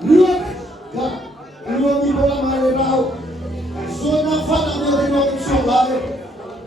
Look, God, Lord, people are married out. So now, Father, we are not so high.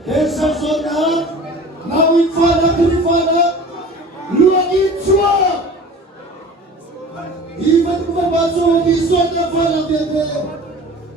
There's some so now we Father, to the Father, Lord, it's true. Even if the battle is so the Father,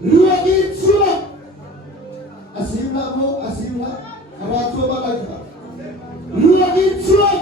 Lord, it's true. Asimla mo, asimla, arato balaga. Lord, it's true.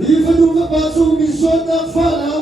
Even if the battle is so the Father,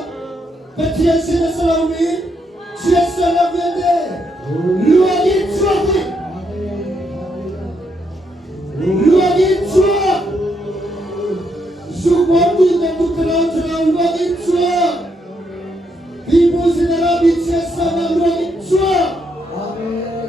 but yes, in the Salami, yes, I love you there. Lord, it's true. Lord, it's true. Support me that to crown, Lord, it's true. People in the Arabic, yes, I love you, it's true. Amen.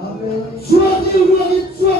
Amen. True, Lord, it's true.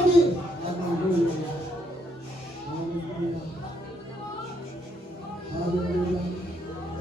Hallelujah. Hallelujah.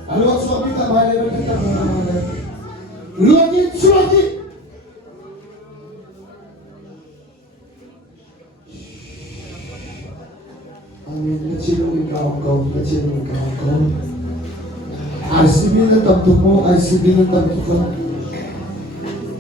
Alors, soit plus capable de faire Lord, it's true. Amen. Let's go. I see me the top to mo. I see me the top to go.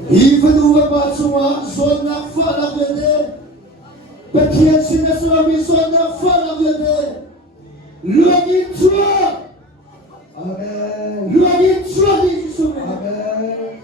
Even though about so not follow with it, but yes, in the Salami, so not follow with it. Lord, it's true. Amen. Lord, it's true. Amen.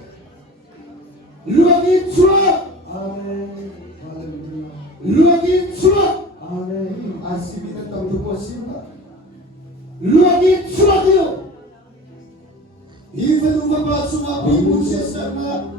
Lord, it's true. Amen. Hallelujah. Lord, it's true. Amen. I see me the top to go. Lord, it's true. Even though about some people say something.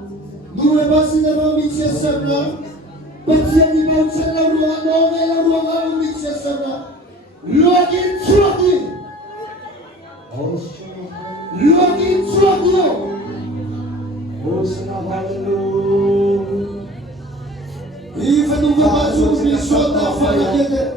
Nous est passé devant Michel Sabla, Baptiste Nimon Sabla, non, mais la loi, Michel Sabla. Lord, it's true. Lord, it's true. Even though the battle is short of fire,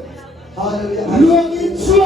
Lord, it's true.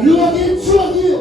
Lord, it's true.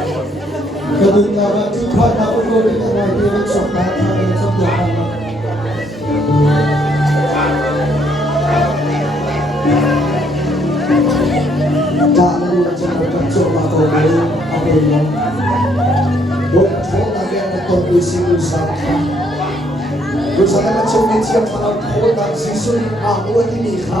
sa naman siya may siya parang tuhod ang sisunin ako at inika.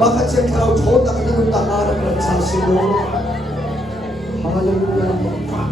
Bakit siya parang tuhod ang nanundangarap ng sasino. Hallelujah.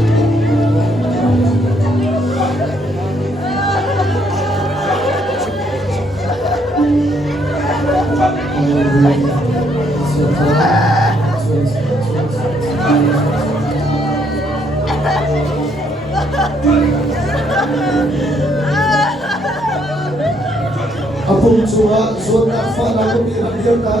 Apung suha zona fana ko bilang dia ta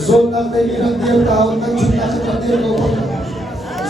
zona te bilang dia ta unang cinta seperti ko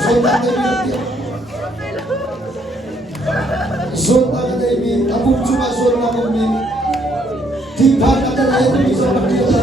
zona te bilang dia zona te bilang apung suha zona ko ni tinggal kata dia tu bisa dia ta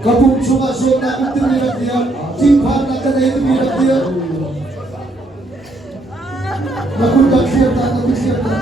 kapung suha zona ko bilang dia tinggal kata dia tu bilang dia nakuda siapa nakuda siapa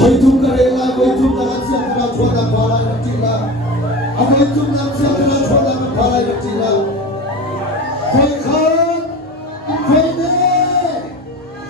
कोई तुम करेगा कोई तुम नरक से अपना छोटा पाला रखेगा अब कोई तुम नरक से अपना छोटा पाला रखेगा कोई खाओ कोई नहीं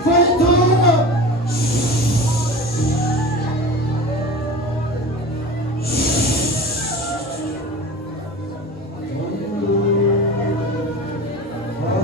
कोई तो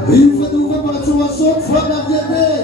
If you want to watch out from the day,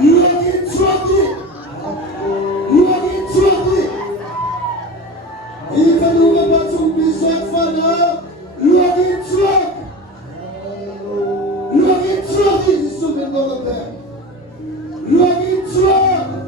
you are in trouble. You are in trouble. If you want to be shot for now, you are in trouble. You are in trouble. This is something over there. You are in trouble.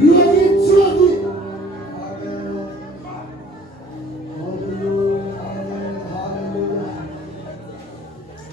You are in trouble.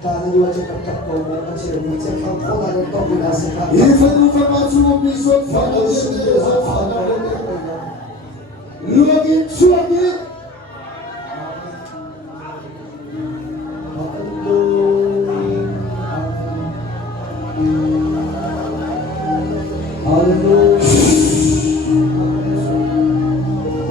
Tahan niyo sa pagkakbo mo at siya rin sa kaukulan ng topo na sa kapag. Even if I'm not to be so far, I'll see you so far. Look into it.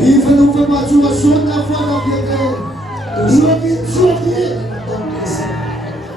Even if I'm not to a son of your day, look into it.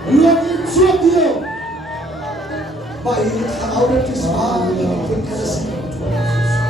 Look into it. By how it is hard, you can see.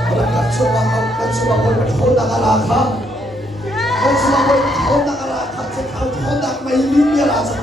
But I'm sure that's what I'm going to hold the Galaka. That's what I'm going to hold the Galaka. Check out hold that my Libya Raza.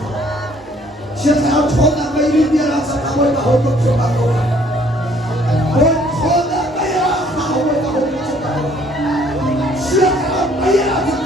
Check out hold that my Libya Raza. I'm going to hold the Tobacco. Hold that my Raza. I'm going to hold the Tobacco. Check out my Raza.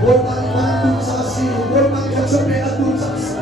Huwag man mandun sa kasi, huwag man kasabi na dun sa kasi.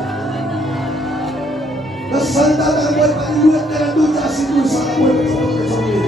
Nasanda na huwag man iluwat na dun sa kasi dun sa huwag man kasabi.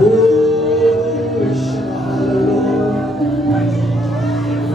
Oh, Shemahalalo.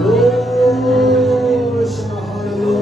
Oh, Shemahalalo.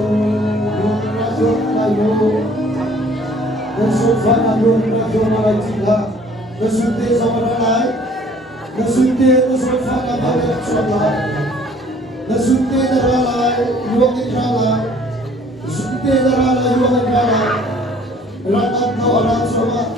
Yung razon na yun. Nasunfa na yun, razon na nagtila. Nasunti sa maranay. Nasunti na sunfa na bagay at sunfa. Nasunti na ralay, luwag at ralay. Nasunti na ralay, luwag at ralay. Ratag na warat sama.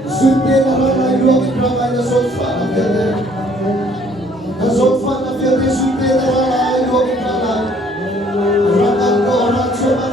Nasunti na ralay, luwag at ralay na sunfa na pwede. Na sunfa na pwede, sunti na ralay, luwag at ralay. Ratag na warat sama.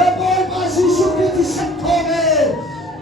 Boy, Masi Shukri, Santome,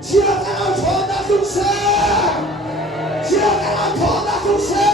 Chia Kana Chona Dukse. chúng sẽ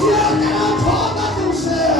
chia cái nào thọ ta chúng sẽ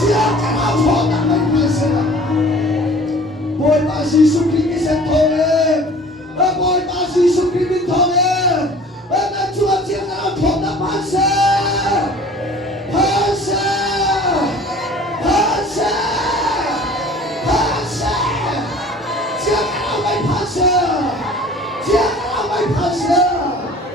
chia cái nào thọ ta mình phải sẽ bồi ta Jesus Christ sẽ thọ em bồi ta Jesus Christ thọ em ta Chúa chia cái nào thọ ta phải sẽ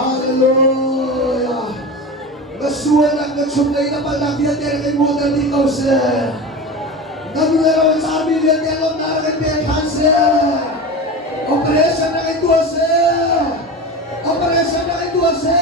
Hallelujah. Nasuan ang nagsumlay na palagyan niya kay Buddha di Kause. Nagulero ang sabi niya niya lang na kay Bekanse. Operation na kay Duase. Operation na kay Duase.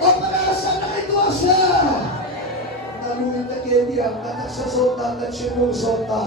Operation na kay Duase. Naluin na kaya niya na nagsasota na sinusota.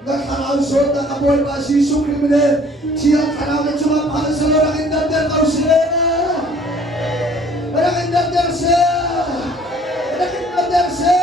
Nagkakausot na kapoy pa si Sukrimine. Siyang karawin sumapahal sa lorang indandar Kause. Berakin derse, berakin derse,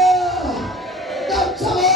dan sama,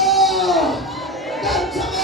lihat sama,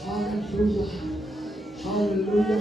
haleluya, haleluya.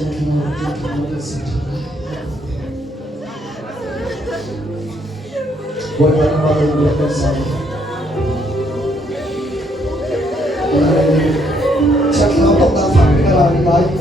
Jangan bersedih. Buat orang yang melakukan saya, siapa yang tahu tentang pengenalan lain,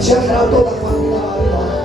siapa yang tahu tentang pengenalan lain,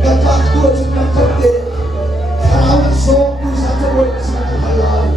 dan waktu juga kerja, kalau sok tu saja boleh bersama Allah,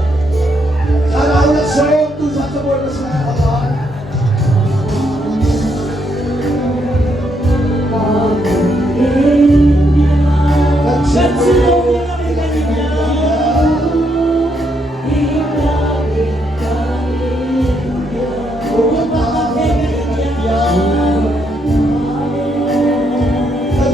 kalau sok tu saja boleh bersama Allah.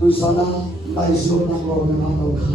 Tôi sau đó lại xuống năng lộ năng lộ khá